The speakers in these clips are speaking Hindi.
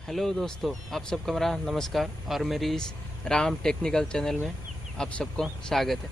हेलो दोस्तों, आप सबका मेरा नमस्कार और मेरी इस राम टेक्निकल चैनल में आप सबको स्वागत है।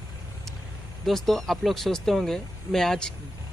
दोस्तों, आप लोग सोचते होंगे मैं आज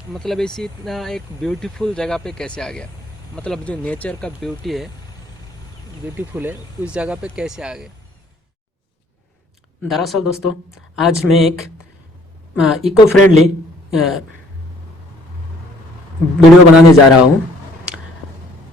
मतलब इसी इतना एक ब्यूटीफुल जगह पे कैसे आ गया, मतलब जो नेचर का ब्यूटीफुल है उस जगह पे कैसे आ गया। दरअसल दोस्तों, आज मैं एक इको फ्रेंडली वीडियो बनाने जा रहा हूँ,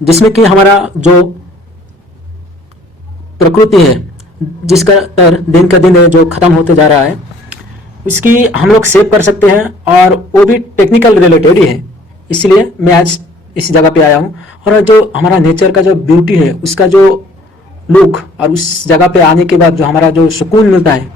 जिसमें कि हमारा जो प्रकृति है, जिसका दिन का दिन है जो ख़त्म होते जा रहा है, इसकी हम लोग सेव कर सकते हैं, और वो भी टेक्निकल रिलेटेड ही है। इसलिए मैं आज इस जगह पे आया हूँ, और जो हमारा नेचर का जो ब्यूटी है, उसका जो लुक, और उस जगह पे आने के बाद जो हमारा जो सुकून मिलता है,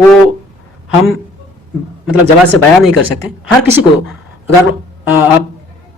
वो हम मतलब जवाब से बयान नहीं कर सकते। हर किसी को अगर आप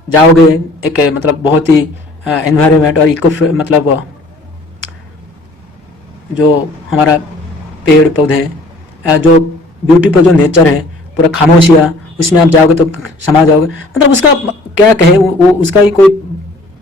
जाओगे एक मतलब बहुत ही एनवायरनमेंट और इको मतलब जो हमारा पेड़ पौधे, जो ब्यूटी पर जो नेचर है, पूरा खामोशिया, उसमें आप जाओगे तो समा जाओगे। मतलब उसका क्या कहे, वो उसका ही कोई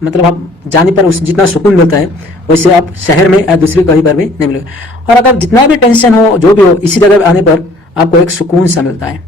मतलब आप जाने पर उस जितना सुकून मिलता है, वैसे आप शहर में या दूसरी कहीं पर भी नहीं मिलेगा। और अगर जितना भी टेंशन हो, जो भी हो, इसी जगह आने पर आपको एक सुकून सा मिलता है।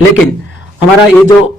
लेकिन हमारा ये जो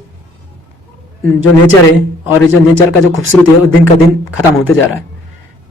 नेचर है, और ये जो नेचर का जो खूबसूरती है, वो दिन का दिन खत्म होते जा रहा है।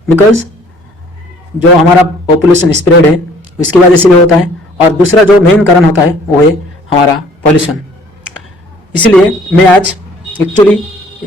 बिकॉज जो हमारा पॉपुलेशन स्प्रेड है, उसकी वजह से भी होता है, और दूसरा जो मेन कारण होता है वो है हमारा पॉल्यूशन। इसलिए मैं आज एक्चुअली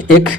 एक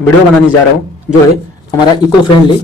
वीडियो बनाने जा रहा हूँ जो है हमारा इको फ्रेंडली,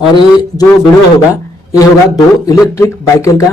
और ये जो वीडियो होगा, ये होगा 2 इलेक्ट्रिक बाइक का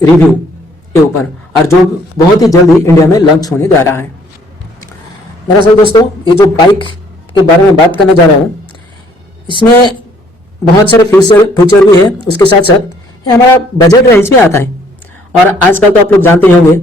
रिव्यू के ऊपर, और जो बहुत ही जल्दी इंडिया में लॉन्च होने जा रहा है। दरअसल दोस्तों, ये जो बाइक के बारे में बात करने जा रहा हूँ, इसमें बहुत सारे फीचर भी है। उसके साथ साथ ये हमारा बजट रेंज भी आता है। और आजकल तो आप लोग जानते ही होंगे,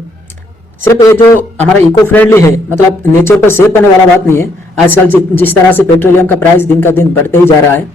सिर्फ ये जो हमारा इको फ्रेंडली है, मतलब नेचर को सेव करने वाला बात नहीं है। आजकल जिस तरह से पेट्रोलियम का प्राइस दिन का दिन बढ़ते ही जा रहा है,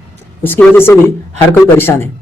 उसकी वजह से भी हर कोई परेशान है।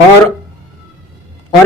और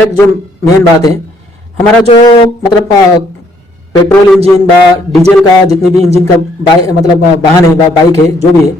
एक जो मेन बात है, हमारा जो मतलब पेट्रोल इंजन व डीजल का जितनी भी इंजन का मतलब वाहन है, बाइक है, जो भी है,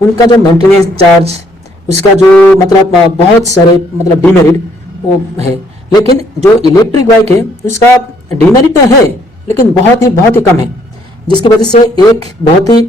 उनका जो मेंटेनेंस चार्ज, उसका जो मतलब बहुत सारे मतलब डीमेरिट वो है। लेकिन जो इलेक्ट्रिक बाइक है, उसका डीमेरिट तो है, लेकिन बहुत ही कम है, जिसकी वजह से एक बहुत ही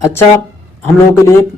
अच्छा हम लोगों के लिए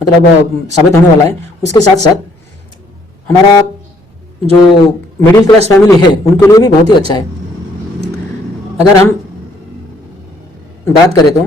मतलब साबित होने वाला है। उसके साथ साथ हमारा जो मिडिल क्लास फैमिली है, उनके लिए भी बहुत ही अच्छा है। अगर हम बात करें तो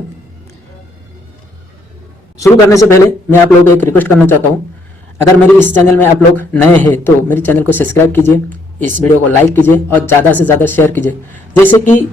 शुरू करने से पहले मैं आप लोगों को एक रिक्वेस्ट करना चाहता हूँ। अगर मेरे इस चैनल में आप लोग नए हैं तो मेरे चैनल को सब्सक्राइब कीजिए, इस वीडियो को लाइक कीजिए, और ज़्यादा से ज़्यादा शेयर कीजिए, जैसे कि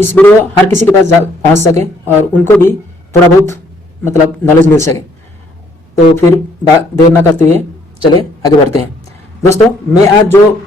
इस वीडियो हर किसी के पास पहुँच सके, और उनको भी थोड़ा बहुत मतलब नॉलेज मिल सके। तो फिर देर ना करते हुए चले आगे बढ़ते हैं। दोस्तों, मैं आज जो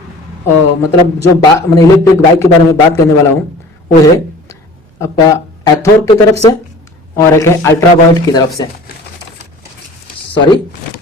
मैंने इलेक्ट्रिक बाइक के बारे में बात करने वाला हूँ, वो है आपका एथोर की तरफ से, और एक है अल्ट्रा वायलेट की तरफ से,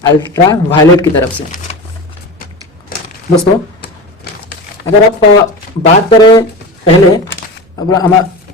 अल्ट्रा वायलेट की तरफ से। दोस्तों, अगर आप बात करें पहले अब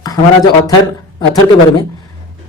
हमारा जो ऑथर के बारे में,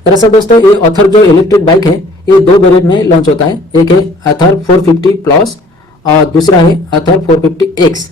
दरअसल दोस्तों ये ऑथर जो इलेक्ट्रिक बाइक है, ये 2 वेरिएंट में लॉन्च होता है। एक है ऑथर 450 प्लस, और दूसरा है ऑथर 450X।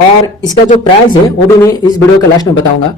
और इसका जो प्राइस है वो भी मैं इस वीडियो के लास्ट में बताऊंगा।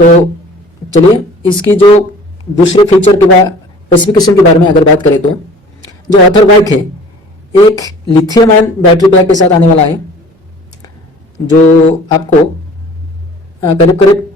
तो चलिए, इसकी जो दूसरे फीचर के बाद स्पेसिफिकेशन के बारे में अगर बात करें तो, जो ऑथर बाइक है, एक लिथियम आयन बैटरी पैक के साथ आने वाला है, जो आपको करीब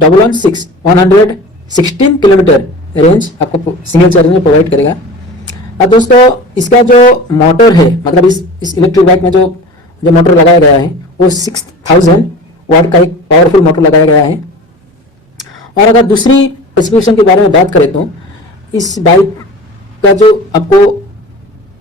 116 किलोमीटर रेंज आपको सिंगल चार्ज में प्रोवाइड करेगा। और दोस्तों, इसका जो मोटर है, मतलब इस इलेक्ट्रिक बाइक में जो मोटर लगाया गया है, वो 6000 वाट का एक पावरफुल मोटर लगाया गया है। और अगर दूसरी स्पेसिफिकेशन के बारे में बात करें तो, इस बाइक का जो आपको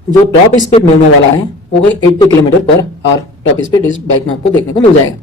जो टॉप स्पीड मिलने वाला है वो है 80 kilometre per hour top speed इस बाइक में आपको देखने को मिल जाएगा।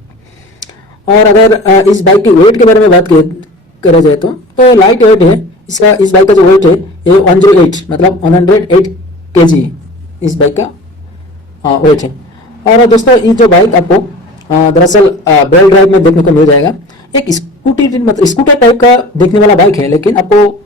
और अगर इस बाइक की वेट के बारे में बात करा जाए तो लाइट वेट है। इस बाइक का जो वेट है ये 108 मतलब 108 kg इस बाइक का वेट है। और दोस्तों, ये जो बाइक आपको दरअसल बेल ड्राइव में देखने को मिल जाएगा। एक स्कूटर टाइप का देखने वाला बाइक है, लेकिन आपको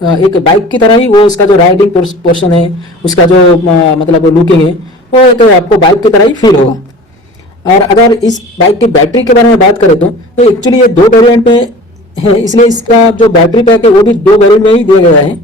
एक बाइक की तरह ही वो उसका जो राइडिंग पोर्शन है, उसका जो मतलब लुकिंग है, वो एक आपको बाइक की तरह ही फील होगा। और अगर इस बाइक की बैटरी के बारे में बात करें तो एक्चुअली ये दो वेरिएंट में है, इसलिए इसका जो बैटरी पैक है वो भी दो वेरिएंट में ही दिया गया है।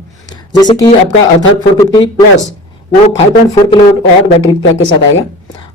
जैसे कि आपका अथर 450 प्लस वो 5.4 किलो वॉट बैटरी पैक के साथ आएगा,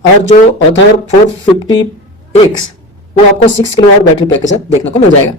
और जो अथर 450X वो आपको 6 किलो वॉट बैटरी पैक के साथ देखने को मिल जाएगा।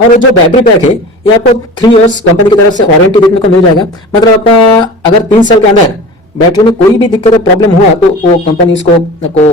और जो बैटरी पैक है ये आपको 3 इयर्स कंपनी की तरफ से वारंटी देखने को मिल जाएगा। मतलब आपका अगर 3 साल के अंदर बैटरी में कोई भी दिक्कत या प्रॉब्लम हुआ तो वो कंपनी उसको आपको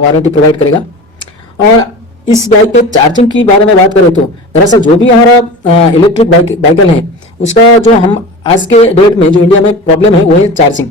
वारंटी प्रोवाइड करेगा। और इस बाइक के चार्जिंग की बारे में बात करें तो दरअसल जो भी हमारा इलेक्ट्रिक बाइकल है उसका जो हम आज के डेट में जो इंडिया में प्रॉब्लम है वो है चार्जिंग।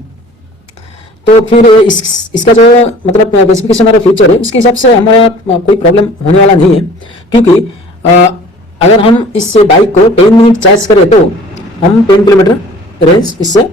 तो फिर इसका जो मतलब स्पेसिफिकेशन हमारा फीचर है उसके हिसाब से हमारा कोई प्रॉब्लम होने वाला नहीं है, क्योंकि अगर हम इससे बाइक को 10 मिनट चार्ज करें तो हम 10 किलोमीटर रेंज इससे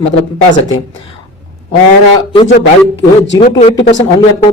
मतलब पा सकते हैं। और ये जो बाइक है 0 to 80% ओनली आपको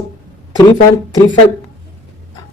3.35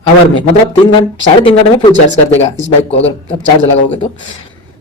आवर में, मतलब 3.5 घंटे में फुल चार्ज कर देगा इस बाइक को, अगर आप चार्ज लगाओगे तो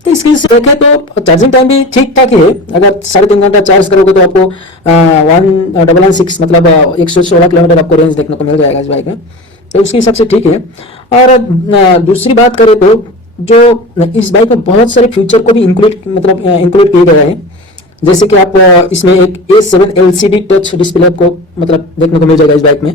इसके से देखें तो चार्जिंग टाइम भी ठीक ठाक ही है। अगर 3.5 घंटा चार्ज करोगे तो आपको 1916 मतलब 116 किलोमीटर आपको रेंज देखने को मिल जाएगा इस बाइक में, तो उसके हिसाब से ठीक है। और दूसरी बात करें तो जो इस बाइक में बहुत सारे फीचर को भी इंक्लूड किए गए हैं। जैसे कि आप इसमें एक A7 LCD टच डिस्प्ले आपको मतलब देखने को मिल जाएगा इस बाइक में,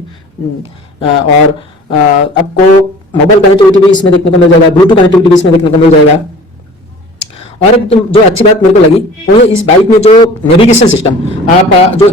और आपको मोबाइल कनेक्टिविटी भी इसमें देखने को मिल जाएगा, ब्लूटूथ कनेक्टिविटी भी इसमें देखने को मिल जाएगा। और एक जो अच्छी बात मेरे को लगी वो है इस बाइक में जो नेविगेशन सिस्टम आप जो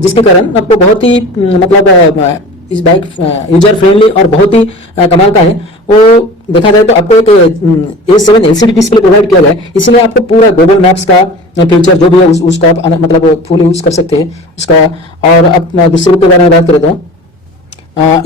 जिसके कारण आपको बहुत ही मतलब इस बाइक यूजर फ्रेंडली और बहुत ही कमाल का है। वो देखा जाए तो आपको एक A7 LCD डिस्प्ले प्रोवाइड किया गया है, इसलिए आपको पूरा गूगल मैप्स का फीचर जो भी है उसका आप मतलब फुल यूज कर सकते हैं उसका। और अब दूसरे के बारे में बात करें तो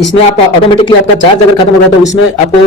इसमें आप ऑटोमेटिकली आपका चार्ज अगर खत्म होगा तो इसमें आपको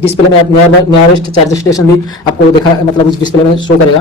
डिस्प्ले में नियरेस्ट चार्ज स्टेशन भी आपको देखा मतलब उस डिस्प्ले में शो करेगा।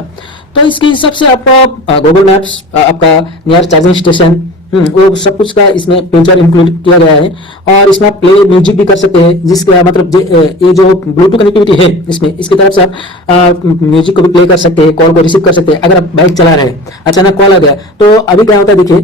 तो इसके हिसाब से आपको गूगल मैप्स आपका नियर चार्जिंग स्टेशन वो सब कुछ का इसमें फीचर इंक्लूड किया गया है। और इसमें आप प्ले म्यूजिक भी कर सकते हैं, जिसका मतलब ये जो ब्लूटूथ कनेक्टिविटी है इसमें इसकी तरफ से आप म्यूजिक को भी प्ले कर सकते हैं, कॉल को रिसीव कर सकते हैं। अगर आप बाइक चला रहे हैं अचानक कॉल आ गया तो अभी क्या होता है देखिए,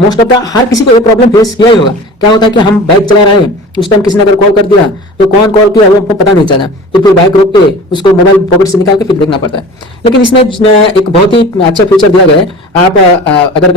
मोस्ट ऑफ द हर किसी को ये प्रॉब्लम फेस किया ही होगा। क्या होता है कि हम बाइक चला रहे हैं उस टाइम किसी ने अगर कॉल कर दिया तो कौन कॉल किया वो हमको पता नहीं चला, तो फिर बाइक रोक के उसको मोबाइल पॉकेट से निकाल के फिर देखना पड़ता है। लेकिन इसमें एक बहुत ही अच्छा फीचर दिया गया है, आप अगर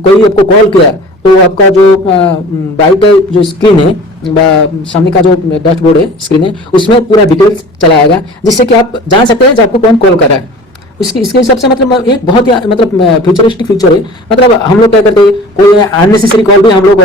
कोई आपको कॉल किया तो आपका जो बाइक का जो स्क्रीन है सामने का जो डैशबोर्ड है स्क्रीन है उसमें पूरा डिटेल्स चला आएगा, जिससे कि आप जान सकते हैं कि आपको कौन कॉल कर रहा है। इसके हिसाब से मतलब एक बहुत ही मतलब फ्यूचरिस्टिक फीचर है। मतलब हम लोग क्या करते हैं, कोई अननेसेसरी कॉल भी हम लोग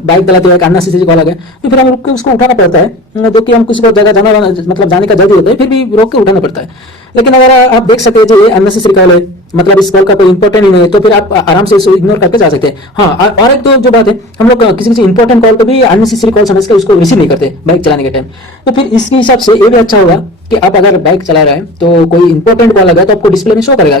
बाइक चलाते हैं, अननेसेसरी कॉल आ गया तो फिर हम लोग को उसको उठाना पड़ता है, जो कि हम किसी को जगह जाना मतलब जाने का जल्दी होता है फिर भी रोक के उठाना पड़ता है। लेकिन अगर आप देख सकते हैं जो ये अननेसेसरी कॉल है मतलब इस कॉल का कोई इंपॉर्टेंट ही नहीं है तो फिर आप आराम से इसको इग्नोर करके जा सकते हैं। हाँ, और एक तो जो बात है हम लोग किसी इंपॉर्टेंट कॉल को भी अननेसेसरी कॉल समझ के उसको रिसीव नहीं करते बाइक चलाने के टाइम। तो फिर इसके हिसाब से ये भी अच्छा होगा कि आप अगर बाइक चला रहे हैं तो कोई इंपॉर्टेंट कॉल आ गया तो आपको डिस्प्ले में शो करेगा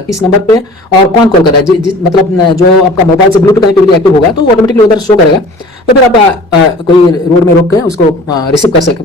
किस नंबर पे और कौन कॉल कर रहा है। मतलब जो आपका मोबाइल से ब्लूटूथ कनेक्टिविटी एक्टिव होगा तो ऑटोमेटिकली उधर शो करेगा। तो फिर आप कोई रोड में रोक के उसको रिसीव कर सकते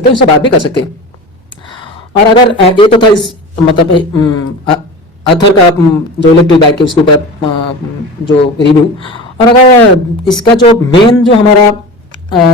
हैं, उससे बात भी कर सकते हैं। और अगर ये तो था इस मतलब अथर का जो इलेक्ट्रिक बाइक है उसके ऊपर जो रिव्यू। और अगर इसका जो मेन जो हमारा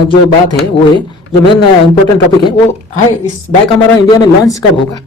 जो बात है वो है जो मेन इंपॉर्टेंट टॉपिक है वो है इस बाइक हमारा इंडिया में लॉन्च कब होगा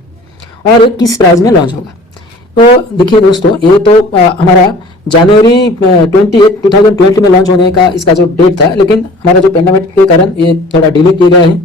और किस प्राइस में लॉन्च होगा। तो देखिए दोस्तों, ये तो हमारा जनवरी 28 2020 में लॉन्च होने का इसका जो डेट था, लेकिन हमारा जो पेंडेमिक के कारण ये थोड़ा डिले किया गया है।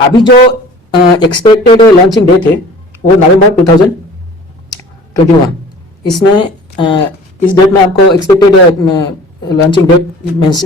अभी जो एक्सपेक्टेड लॉन्चिंग डेट है वो नवंबर 2021। इसमें इस डेट में आपको एक्सपेक्टेड लॉन्चिंग डेट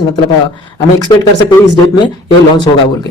मतलब हमें एक्सपेक्ट कर सकते हैं इस डेट में ये लॉन्च होगा बोल के।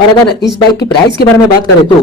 और अगर इस बाइक की प्राइस के बारे में बात करें तो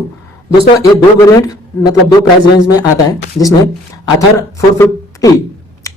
दोस्तों ये दो वेरिएंट मतलब दो प्राइस रेंज में आता है, जिसमें अथर 450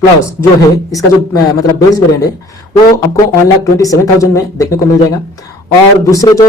प्लस जो है इसका जो मतलब बेस वेरिएंट है वो आपको 1,27,000 में देखने को मिल जाएगा। और दूसरे जो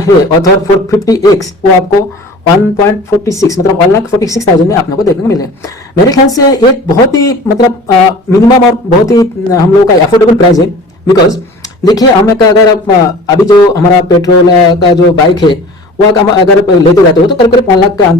है अथर 450X वो आपको 1.46 मतलब 1,46,000 में आप लोगों को देखने को मिलेगा। मेरे ख्याल से एक बहुत ही मतलब मिनिमम और बहुत ही हम लोगों का अफोर्डेबल प्राइस है। बिकॉज देखिए हम अगर अभी जो हमारा पेट्रोल का जो बाइक है वो अगर लेते जाते हो तो करीब करीब 1 लाख का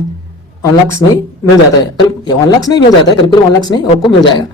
1 लाख में ही मिल जाता है, करीब 1 लाख में ही मिल जाता है, करीब करीब 1 लाख में आपको मिल जाएगा।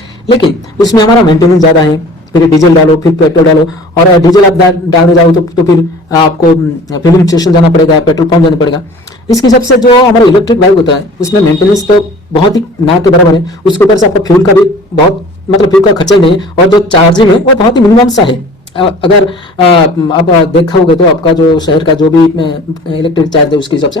लेकिन उसमें हमारा मेंटेनेंस ज़्यादा है, फिर डीजल डालो, फिर पेट्रोल डालो, और डीजल आप डालने जाओ तो फिर आपको फिलिंग स्टेशन जाना पड़ेगा, पेट्रोल पंप जाना पड़ेगा। इसके हिसाब से जो हमारा इलेक्ट्रिक बाइक होता है उसमें मेंटेनेंस तो बहुत ही ना के बराबर है, उसके ऊपर से आपका फ्यूल का भी बहुत मतलब फ्यूल का खर्चा ही नहीं है, और जो चार्जिंग है वो बहुत ही मिनिमम सा है। अगर आप देखा होगा तो आपका जो शहर का जो भी इलेक्ट्रिक चार्ज है उसके हिसाब से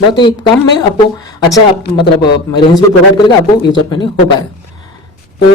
बहुत ही कम में आपको अच्छा मतलब रेंज भी प्रोवाइड करेगा, आपको यूजर फ्रेंडली हो पाएगा। तो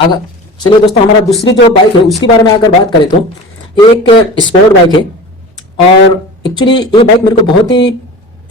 अगर चलिए दोस्तों, हमारा दूसरी जो बाइक है उसके बारे में अगर बात करें तो एक स्पोर्ट बाइक है, और एक्चुअली ये बाइक मेरे को बहुत ही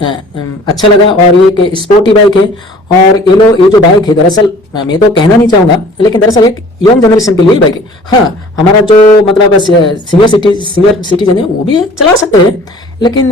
अच्छा लगा, और ये एक स्पोर्टी बाइक है। और ये जो बाइक है दरअसल मैं तो कहना नहीं चाहूँगा, लेकिन दरअसल एक यंग जनरेशन के लिए बाइक है। हाँ, हमारा जो मतलब सीनियर सिटीजन है वो भी चला सकते हैं, लेकिन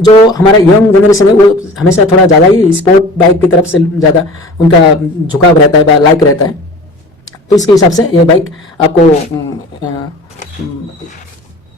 जो हमारा यंग जनरेशन है वो हमेशा थोड़ा ज़्यादा ही स्पोर्ट बाइक की तरफ से ज़्यादा उनका झुकाव रहता है, लाइक रहता है। तो इसके हिसाब से ये बाइक आपको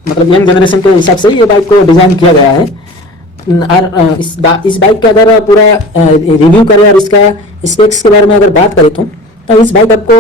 मतलब यंग जनरेशन के हिसाब से ये बाइक को डिजाइन किया गया है। और इस बाइक का अगर पूरा रिव्यू करें और इसका स्पेक्स के बारे में अगर बात करें तो इस बाइक आपको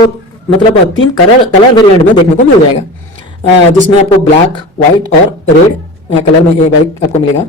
मतलब 3 कलर वेरिएंट में देखने को मिल जाएगा, जिसमें आपको ब्लैक, व्हाइट और रेड कलर में ये बाइक आपको मिलेगा।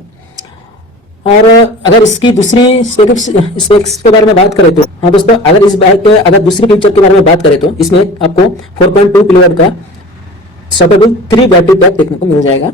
और अगर इसकी दूसरी स्पेक्स के बारे में बात करें तो हाँ दोस्तों, अगर इस बाइक के अगर दूसरी फीचर के बारे में बात करें तो इसमें आपको 4.2 किलोवाट का सपोर्टेबल 3 बैटरी पैक देखने को मिल जाएगा।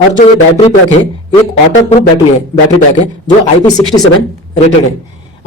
और जो ये बैटरी पैक है एक वाटर प्रूफ बैटरी पैक है जो IP67 रेटेड है।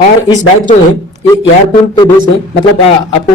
और इस बाइक जो है ये एयरकूल पे बेस्ड है, मतलब आपको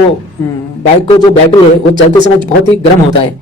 बाइक को जो बैटरी है वो चलते समय बहुत ही गर्म होता है,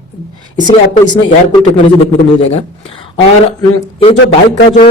इसलिए आपको इसमें एयरकूल टेक्नोलॉजी देखने को मिल जाएगा। और ये जो बाइक का जो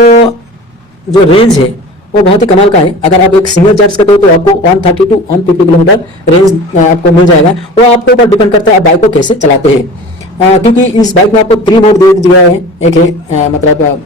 रेंज है वो बहुत ही कमाल का है। अगर आप एक सिंगल चार्ज करते हो तो आपको 130 टू 150 किलोमीटर रेंज आपको मिल जाएगा। वो आपके ऊपर डिपेंड करता है आप बाइक को कैसे चलाते हैं, क्योंकि इस बाइक में आपको 3 मोड दे दिया है। एक है मतलब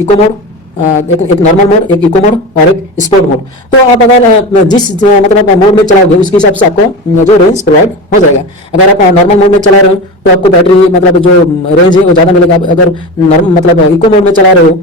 इको मोड, एक नॉर्मल मोड, एक इको मोड और एक स्पोर्ट मोड। तो आप अगर जिस मतलब मोड में चलाओगे उसके हिसाब से आपको जो रेंज प्रोवाइड हो जाएगा। अगर आप नॉर्मल मोड में चला रहे हो तो आपको बैटरी मतलब जो रेंज है वो ज़्यादा मिलेगा। अगर नॉर्मल मतलब इको मोड में चला रहे हो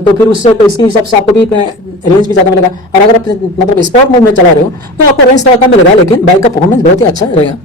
तो फिर उससे तो इसके हिसाब से आपको भी रेंज भी ज़्यादा मिलेगा। और अगर आप मतलब स्पोर्ट मोड में चला रहे हो तो आपको रेंज थोड़ा कम मिलेगा, लेकिन बाइक का परफॉर्मेंस बहुत ही अच्छा रहेगा।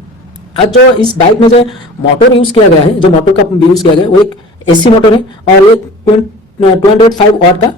आज जो इस बाइक में जो मोटर यूज़ किया गया है, जो मोटर का यूज़ किया गया है वो एक AC मोटर है, और ये 205 वाट का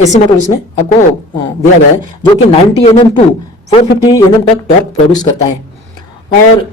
AC मोटर इसमें आपको दिया गया है, जो कि 90 mm टू 450 mm तक टॉर्क प्रोड्यूस करता है। और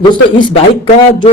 दोस्तों इस बाइक का जो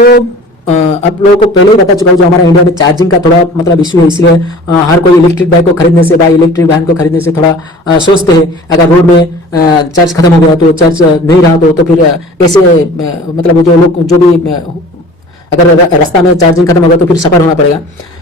आप लोगों को पहले ही बता चुका हूँ, जो हमारा इंडिया में चार्जिंग का थोड़ा मतलब इशू है, इसलिए हर कोई इलेक्ट्रिक बाइक को खरीदने से इलेक्ट्रिक वैन को खरीदने से थोड़ा सोचते हैं। अगर रोड में चार्ज खत्म हो गया तो चार्ज नहीं रहा तो फिर कैसे मतलब जो लोग जो भी अगर रास्ता में चार्जिंग खत्म होगा तो फिर सफर होना पड़ेगा।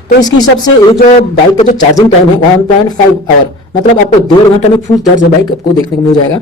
तो इसके हिसाब से ये जो बाइक का जो चार्जिंग टाइम है 1.5 आवर, मतलब आपको 1.5 घंटा में फुल चार्ज बाइक आपको देखने को मिल जाएगा।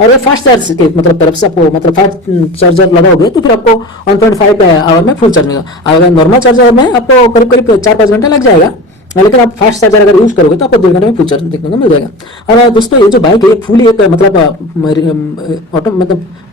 और ये फास्ट चार्ज के मतलब तरफ से आपको मतलब फास्ट चार्जर लगाओगे तो फिर आपको 1.5 आवर में फुल चार्ज मिलेगा। अगर नॉर्मल चार्जर में आपको करीब करीब 4-5 घंटा लग जाएगा, लेकिन आप फास्ट चार्जर अगर यूज करोगे तो आपको 1.5 घंटे में फुल चार्ज देखने को मिल जाएगा। और दोस्तों ये जो बाइक है फुली एक मतलब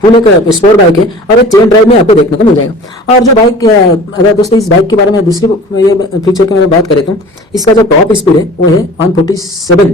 फुल एक स्पोर्ट बाइक है, और ये चेन ड्राइव में आपको देखने को मिल जाएगा। और जो बाइक अगर दोस्तों इस बाइक के बारे में दूसरी ये फीचर की मैं बात करें तो इसका जो टॉप स्पीड है वो है 147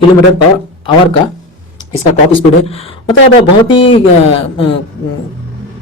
किलोमीटर पर आवर का इसका टॉप स्पीड है। मतलब बहुत ही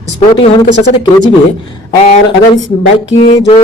स्पोर्टी होने के साथ साथ क्रेजी भी है। और अगर इस बाइक की जो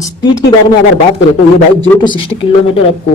स्पीड के बारे में अगर बात करें तो ये बाइक 0 to 60 किलोमीटर आपको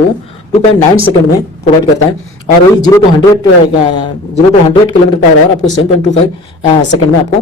2.9 सेकंड में प्रोवाइड करता है, और वही 0 to 100 किलोमीटर पर आवर आपको 7.25 सेकंड में आपको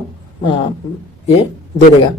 ये दे देगा।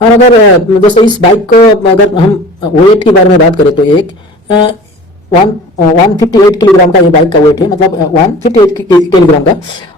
और अगर दोस्तों इस बाइक को अगर हम वेट के बारे में बात करें तो एक 158 किलोग्राम का ये बाइक का वेट है, मतलब 158 किलोग्राम का।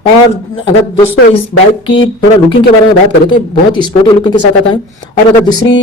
और अगर दोस्तों इस बाइक की थोड़ा लुकिंग के बारे में बात करें तो बहुत स्पोर्टी लुकिंग के साथ आता है। और अगर दूसरी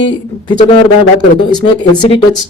फीचर के बारे में बात करें तो इसमें एक LCD टच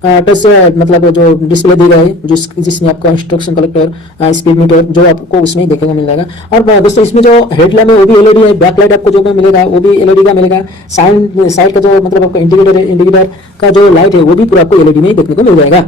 मतलब जो डिस्प्ले दी गई है जिसमें आपका इंस्ट्रक्शन कलेक्टर, स्पीड मीटर जो आपको उसमें देखने को मिल जाएगा। और दोस्तों इसमें जो हेडलैम्प है वो भी LED है, बैकलाइट आपको जो मिलेगा वो भी LED का मिलेगा। साइड का जो मतलब आपका इंडिकेटर का जो लाइट है वो भी पूरा आपको LED में ही देखने को मिल जाएगा।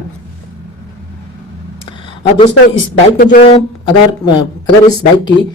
और दोस्तों इस बाइक में जो अगर इस बाइक की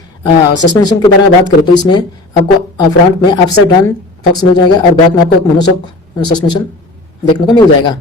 सस्पेंशन के बारे में बात करें तो इसमें आपको फ्रंट में अपसाइड डाउन फॉक्स मिल जाएगा और बैक में आपको एक मोनोशॉक सस्पेंशन देखने को मिल जाएगा।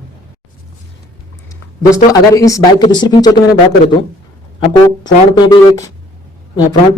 दोस्तों अगर इस बाइक के दूसरी फीचर की मैंने बात करें तो आपको फ्रंट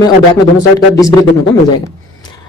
में और बैक में दोनों साइड का डिस्क ब्रेक देखने को मिल जाएगा।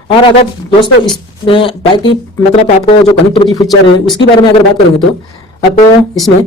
और अगर दोस्तों इस बाइक की मतलब आपको जो कनेक्टिविटी फीचर है उसके बारे में अगर बात करेंगे तो आपको इसमें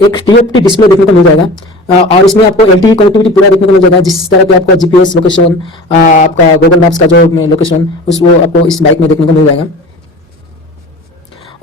एक TFT डिस्प्ले देखने को मिल जाएगा और इसमें आपको LTE कनेक्टिविटी पूरा देखने को मिल जाएगा, जिस तरह के आपका GPS लोकेशन, आपका गूगल मैप्स का जो लोकेशन वो आपको इस बाइक में देखने को मिल जाएगा।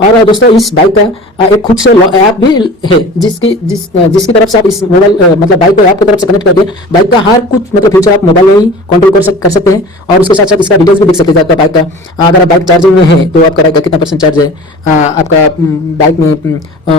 और दोस्तों इस बाइक का एक खुद से ऐप भी है जिसकी तरफ से आप इस मोबाइल मतलब बाइक को ऐप की तरफ से कनेक्ट करके बाइक का हर कुछ मतलब फीचर आप मोबाइल में ही कंट्रोल कर सकते हैं और उसके साथ साथ इसका डिटेल्स भी देख सकते हैं आपका बाइक का। अगर आप बाइक चार्जिंग में है तो आपका बाइक का कितना % चार्ज है, आपका बाइक में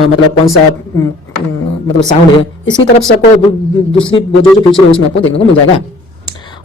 मतलब कौन सा मतलब साउंड है, इसकी तरफ से आपको दूसरी जो फीचर है उसमें आपको देखने को मिल जाएगा।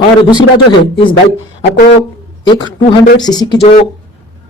और दूसरी बात जो है इस बाइक आपको एक 200 सीसी की जो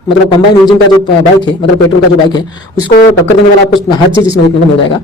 मतलब कंबाइन इंजन का जो बाइक है मतलब पेट्रोल का जो बाइक है उसको टक्कर देने वाला आपको हर चीज इसमें देखने को मिल जाएगा।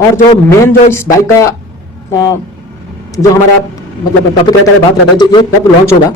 और जो मेन जो इस बाइक का जो हमारा मतलब टॉपिक रहता है, बात रहता है जो ये कब लॉन्च होगा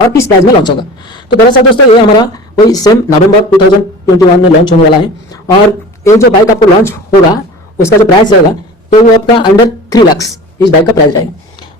और किस प्राइस में लॉन्च होगा। तो दरअसल दोस्तों ये हमारा वही सेम नवंबर 2021 में लॉन्च होने वाला है और ये जो बाइक आपको लॉन्च होगा उसका जो प्राइस रहेगा तो वो आपका अंडर 3 लाख इस बाइक का प्राइस रहेगा।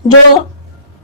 जो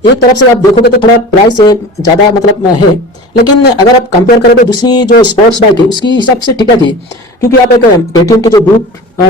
एक तरफ से आप देखोगे तो थोड़ा प्राइस ज़्यादा मतलब है, लेकिन अगर आप कंपेयर करें तो दूसरी जो स्पोर्ट्स बाइक है उसकी हिसाब से ठीक है, क्योंकि आप एक KTM के जो ग्रुप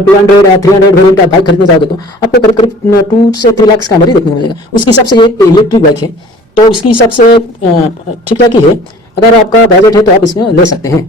200 या 300 वेरिएंट का बाइक खरीदने जाओगे तो आपको करीब करीब 2 से 3 लाख का अंदर ही देखने को मिलेगा। उसके हिसाब से ये इलेक्ट्रिक बाइक है तो उसके हिसाब से ठीक ठाक ही है। अगर आपका बजट है तो आप इसमें ले सकते हैं।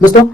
दोस्तों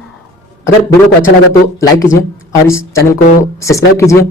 अगर वीडियो को अच्छा लगा तो लाइक कीजिए और इस चैनल को सब्सक्राइब कीजिए।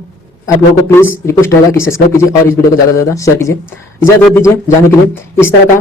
आप लोगों को प्लीज़ रिक्वेस्ट रहेगा कि सब्सक्राइब कीजिए और इस वीडियो को ज़्यादा से ज़्यादा शेयर कीजिए। इजाज़त दीजिए जाने के लिए। इस तरह का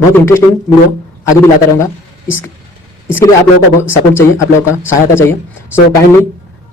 बहुत इंटरेस्टिंग वीडियो आगे भी लाता रहूँगा। इसके लिए आप लोगों का बहुत सपोर्ट चाहिए, आप लोगों का सहायता चाहिए। सो काइंडली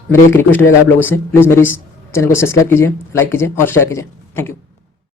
मेरी एक रिक्वेस्ट रहेगा आप लोगों से, प्लीज़ मेरी इस चैनल को सब्सक्राइब कीजिए, लाइक कीजिए और शेयर कीजिए। Thank you.